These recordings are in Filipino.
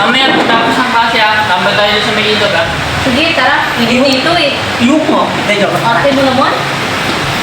Mamaya, tapos ng klase tambay tayo sa may ilog Sige, tara. Hindi dito eh. Yung mo. Hindi, joke. Ate mo naman?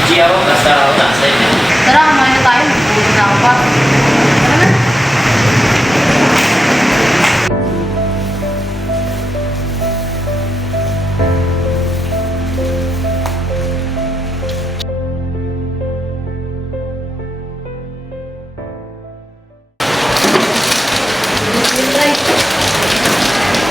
Gia ako, basta ako nasa inyo. Tara, kumain na tayo. Nagpulog na ako pa. Tara na.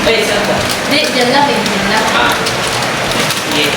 Ay, saan ba? Hindi, dyan lang eh. Dyan lang. Sige.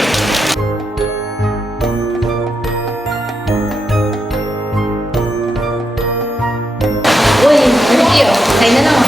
Uy, Ricky oh. Kain na lang.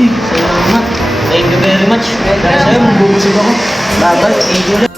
Uy, salamat. Thank you very much. Dahil sa'yo, magbubusog ako. Babay, thank you.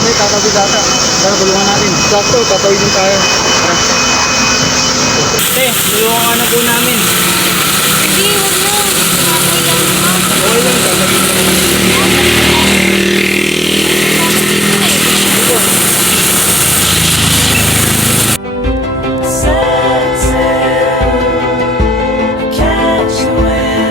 May tatawid ata. Tara, tulungan natin. Sakto, tatawid din tayo. Tara. Te, tulungan ka na po namin. Hindi, huwag na. Okay lang naman. Okay lang, tatawid naman.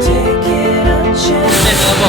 Te, ito po.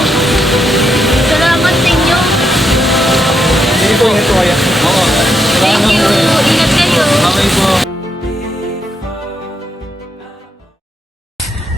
Salamat sa inyo. Sige po, ingat po kayo. Oo. Thank you. Ingat kayo. Okay po.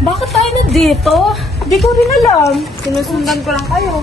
Bakit tayo nandito? Di ko rin alam. Sinusundan ko lang kayo.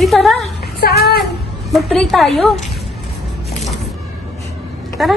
Uy, tara! Saan? Mag-pray tayo. Tara.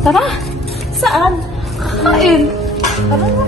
Tara! Saan? Kakain! Tara na.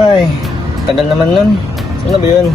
Hi, tagal naman nun. Saan na ba yun?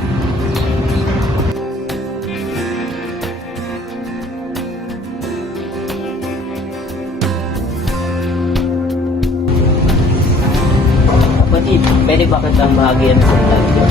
Kapatid, pwede ba kitang bahagyan sa tayo?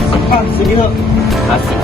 Sige na. Kasi,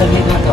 saglit na to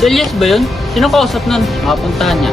Julius ba yun? Sino kausap nun? Makapuntahan niya.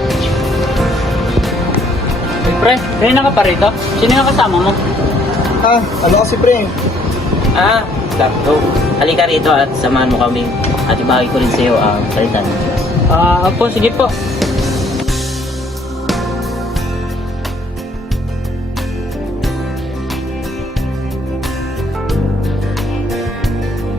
Hey, pre, kanina ka pa rito? Sino yung kasama mo? Ano kasi pre? Sakto. Halika rito at samahan mo kami at ibahagi ko rin sa iyo ang salita ng Diyos. Opo, sige po.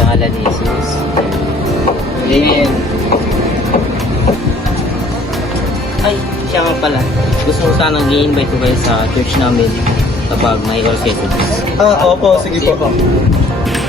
Sa ngalan ni Jesus. Amen. Ay, siya nga pala. Gusto ko sanang i-invite ko kayo sa church namin kapag may orchestra. Opo, sige po.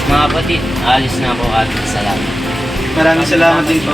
Mga kapatid, alis na ako at salamat. Maraming salamat din po.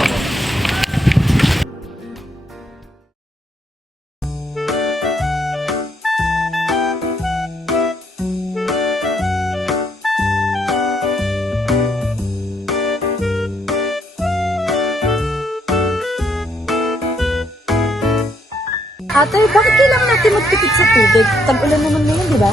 Ate, bakit kailangan natin magtipid sa tubig? Tag-ulan naman ngayon, di ba?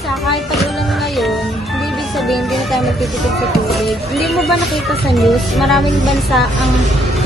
Sa kahit tag-ulan ngayon, hindi ibig sabihin hindi na tayo magtitipid sa tubig. Hindi mo ba nakita sa news, maraming bansa ang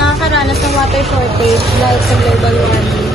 nakakaranas ng water shortage dahil sa global warming.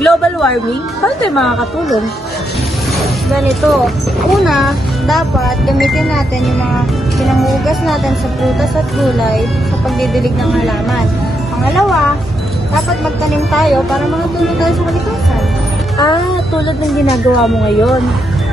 Global warming? Paano tayo makakatulong? Ganito, una, dapat gamitin natin yung mga pinanghugas natin sa prutas at gulay sa pagdidilig ng halaman. Pangalawa, dapat magtanim tayo para makatulong tayo sa kalikasan. Tulad ng ginagawa mo ngayon.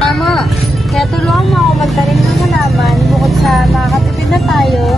Tama. Kaya tulungan mo ako magtanim ng halaman bukod sa makakatipid na tayo,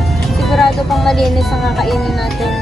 sigurado pang malinis ang kakainin natin.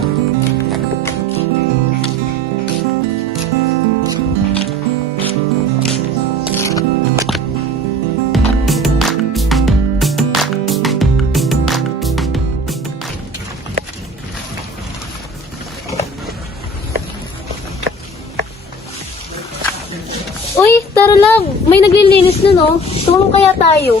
Uy, tara love, may naglilinis nun oh. Tumulong kaya tayo.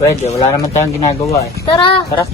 Pwede, wala naman tayong ginagawa eh. Tara. Tara.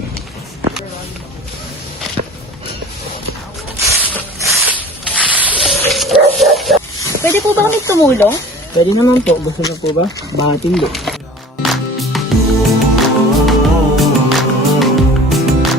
Pwede po ba kami tumulong? Pwede naman po. Gusto niyo po ba? Bakit hindi?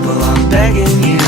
Well, I'm begging you.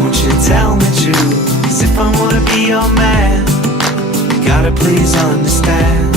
Won't you tell me true? 'Cause if I wanna be your man, you gotta please understand.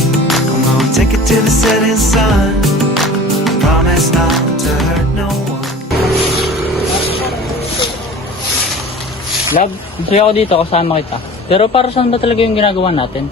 I'm gonna take it to the setting sun. I promise not to hurt no one. Love, gusto ako dito, kasama kita. Pero para saan ba talaga yung ginagawa natin?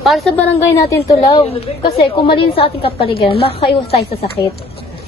Para sa barangay natin to, love. Kasi kung malinis sa ating kapaligiran, makakaiwas tayo sa sakit.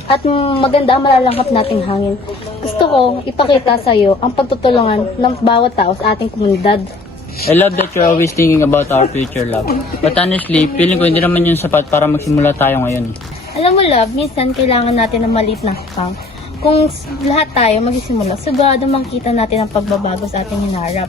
At maganda ang malalangkap nating hangin. Gusto ko ipakita sa iyo ang pagtutulungan ng bawat tao sa ating komunidad. I love that you're always thinking about our future, love. But honestly, feeling ko hindi naman yun sapat para magsimula tayo ngayon. Alam mo, love, minsan kailangan natin ng maliit na hakbang. Kung lahat tayo magsisimula, sigurado makita natin ang pagbabago sa ating hinaharap.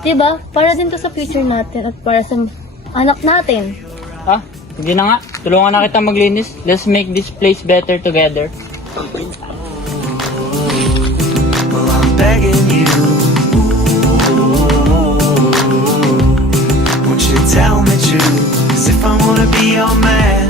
Diba? Para din to sa future natin at para sa anak natin. Ah, sige na nga. Tulungan na kita maglinis. Let's make this place better together. Well, I'm begging you. Won't you tell me true? 'Cause if I wanna be your man,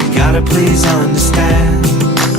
you gotta please understand.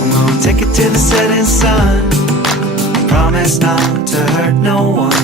I'm gonna take it to the setting sun. I promise not to hurt no one.